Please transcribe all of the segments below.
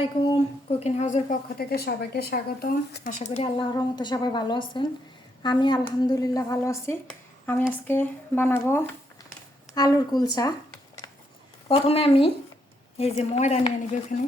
আলাইকুম। কুকিং হাউসের পক্ষ থেকে সবাইকে স্বাগতম। আশা করি আল্লাহর রহমতে সবাই ভালো আছেন। আমি আলহামদুলিল্লাহ ভালো আছি। আমি আজকে বানাবো আলুর কুলচা। প্রথমে আমি এই যে ময়দা নিয়ে নিব। এখানে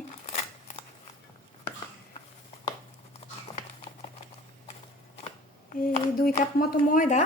এই 2 কাপ মতো ময়দা,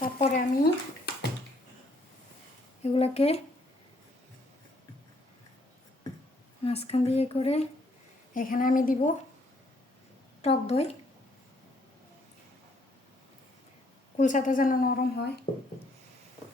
তারপরে আমি এগুলোকে মাঝখান দিয়ে করে এখানে আমি দিব টক দই, কুলচাটা যেন নরম হয়।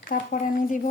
তারপরে আমি দিব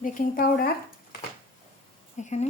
বেকিং পাউডার এখানে,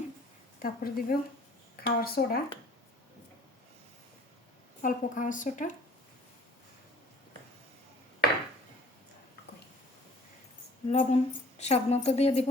তারপরে দিব খাওয়ার সোডা, অল্প খাওয়ার সোডা, লবণ স্বাদ মতো দিয়ে দিব।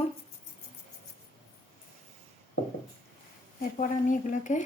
এরপর আমি এগুলোকে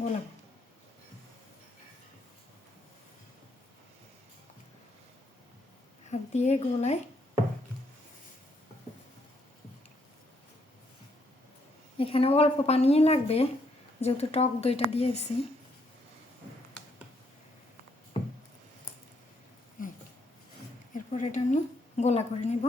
গোলাবো। হাত দিয়ে গোলাই। এখানে অল্প পানি লাগবে যেহেতু টক দইটা দিয়েছি। এরপর এটা আমি গোলা করে নিব,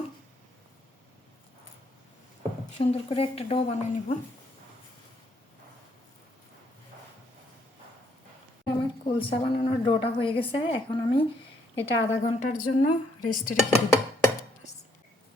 সুন্দর করে একটা ডো বানিয়ে নিব। আমার কুলচা বানানোর ডোটা হয়ে গেছে। এখন আমি এটা আধা ঘন্টার জন্য রেস্টে রেখে দেব।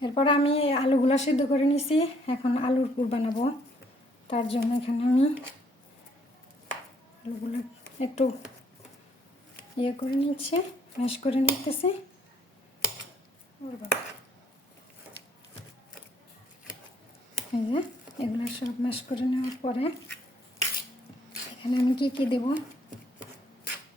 এরপর আমি আলুগুলো সিদ্ধ করে নিয়েছি। এখন আলুর পুর বানাবো। তার জন্য এখানে আমি আলুগুলো একটু করে নিচ্ছি, ম্যাশ করে নিতেছি। এই যে এগুলো সব ম্যাশ করে নেওয়ার পরে এখানে আমি কি দেব,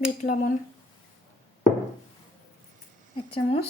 বিট লবণ 1 চামচ,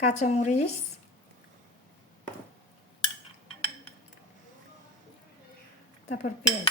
কাঁচামরিচ, তারপর পেঁয়াজ।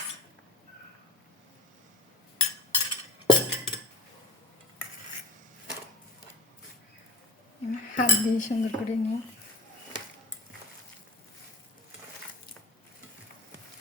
হাত দিয়ে সুন্দর করে নিই।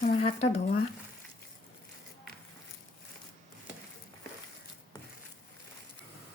আমার হাতটা ধোয়া।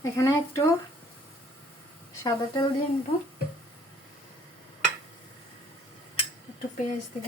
এখানে একটু সাদা তেল দিয়ে নেব, একটু পেঁয়াজ দেব,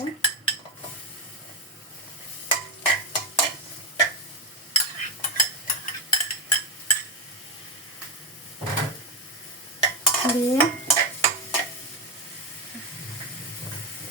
দিয়ে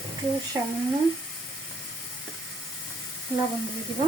একটু সামান্য লবণ দিয়ে দিব।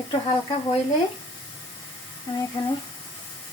একটু হালকা হইলে আমি এখানে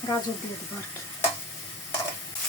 গাজর দিয়ে দেবো আর কি।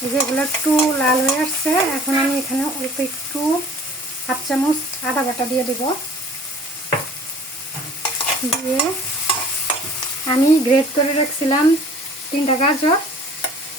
এই যে এগুলো একটু লাল হয়ে আসছে। এখন আমি এখানে অল্প একটু 1/2 চামচ আদা বাটা দিয়ে দেব। দিয়ে আমি গ্রেট করে রাখছিলাম 3টা গাজর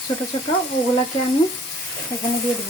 ছোট ছোট, ওগুলাকে আমি এখানে দিয়ে দেব।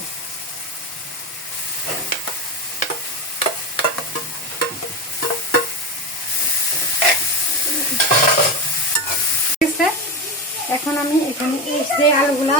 এখন আমি এখানে এই যে আলুগুলা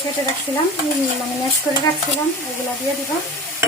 কেটে রাখছিলাম, মানে ম্যাশ করে রাখছিলাম, এগুলা দিয়ে দিব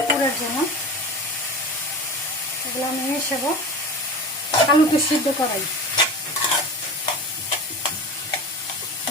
পুরের জন্য। এগুলো আমি মেশাবো। আলু তো সিদ্ধ করাই,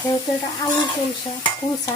যেহেতু এটা আলুর কুলচা।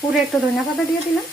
পুরে একটু ধনিয়া পাতা দিয়ে দিলাম।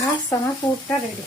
বাস, আমার পুরটা রেডি।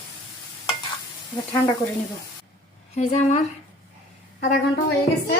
এবার ঠান্ডা করে নিব। এই যে আমার আধা ঘন্টা হয়ে গেছে।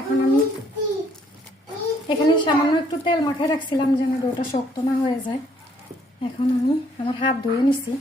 এখন আমি এখানে সামান্য একটু তেল মাখায় রাখছিলাম যেন ডোটা শক্ত না হয়ে যায়। এখন আমি আমার হাত ধুয়ে নিছি।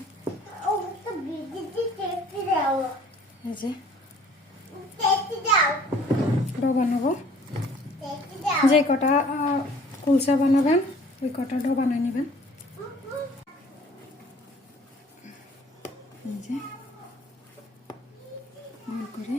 এই যে ডো বানাবো, যে কটা কুলচা বানাবেন ওই কটা ডো বানিয়ে নেবেন। এই যে গোল করে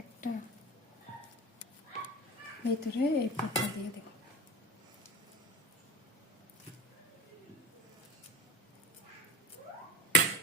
একটা ভিতরে এই পাতা দিয়ে দেব।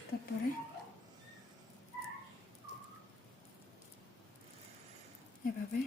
তারপরে এভাবে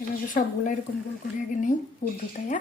এভাবে সবগুলো এরকম গোল করে আগে নেই পুর ধুতাইয়া।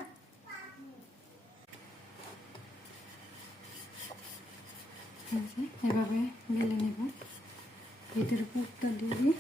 এভাবে মেলে নেব, ভিতরে পুরটা দিয়ে দিই।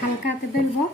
হালকা হাতে বেলবো,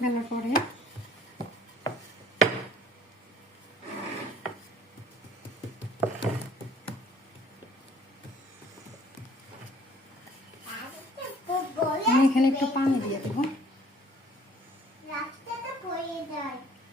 বেলার পরে আমি এখানে একটু পানি দিয়ে দেবো।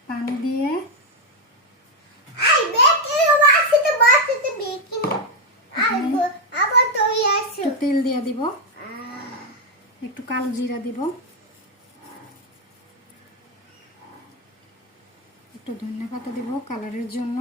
পানি দিয়ে একটু তেল দিয়ে দিব, একটু কালো জিরা দিব, একটু ধনিয়া পাতা দিব কালারের জন্য,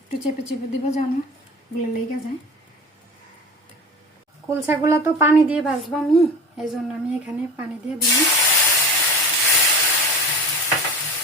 একটু চেপে চেপে দিব যেন গুলো লেগে যায়। কুলচাগুলো তো পানি দিয়ে ভাজবো আমি, এই জন্য আমি এখানে পানি দিয়ে দিই।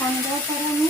পানি দেওয়ার পরে আমি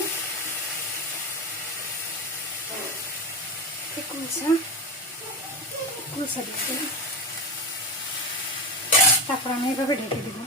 কুলচা দিয়ে দিই, তারপর আমি এভাবে ঢেকে দিব।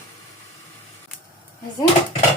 এই যে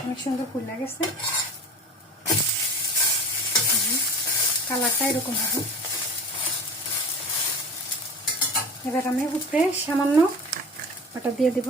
অনেক সুন্দর ফুল লাগেছে, কালারটা এরকম হবে। এবার আমি উপরে সামান্য ওটা দিয়ে দিব।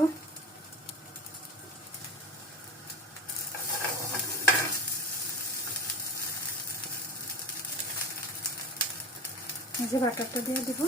এই যে বাটারটা দিয়ে দিব।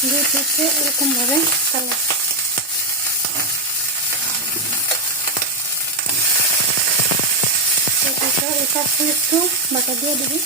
দিয়ে দিচ্ছে এরকম ভাবে কালার। এটা একটু বাটার দিয়ে দিবি।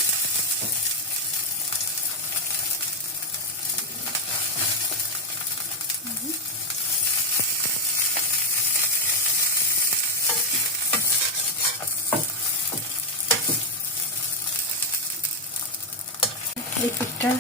এই পিঠটা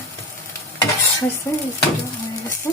হয়েছে, এই পিঠটা হয়ে গেছে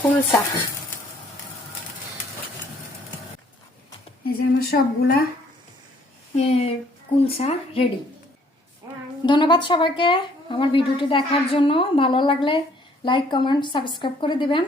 কুলচা। এই যে আমার সবগুলা কুলচা রেডি। ধন্যবাদ সবাইকে আমার ভিডিওটি দেখার জন্য। ভালো লাগলে লাইক, কমেন্ট, সাবস্ক্রাইব করে দিবেন।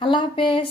আল্লাহ হাফেজ।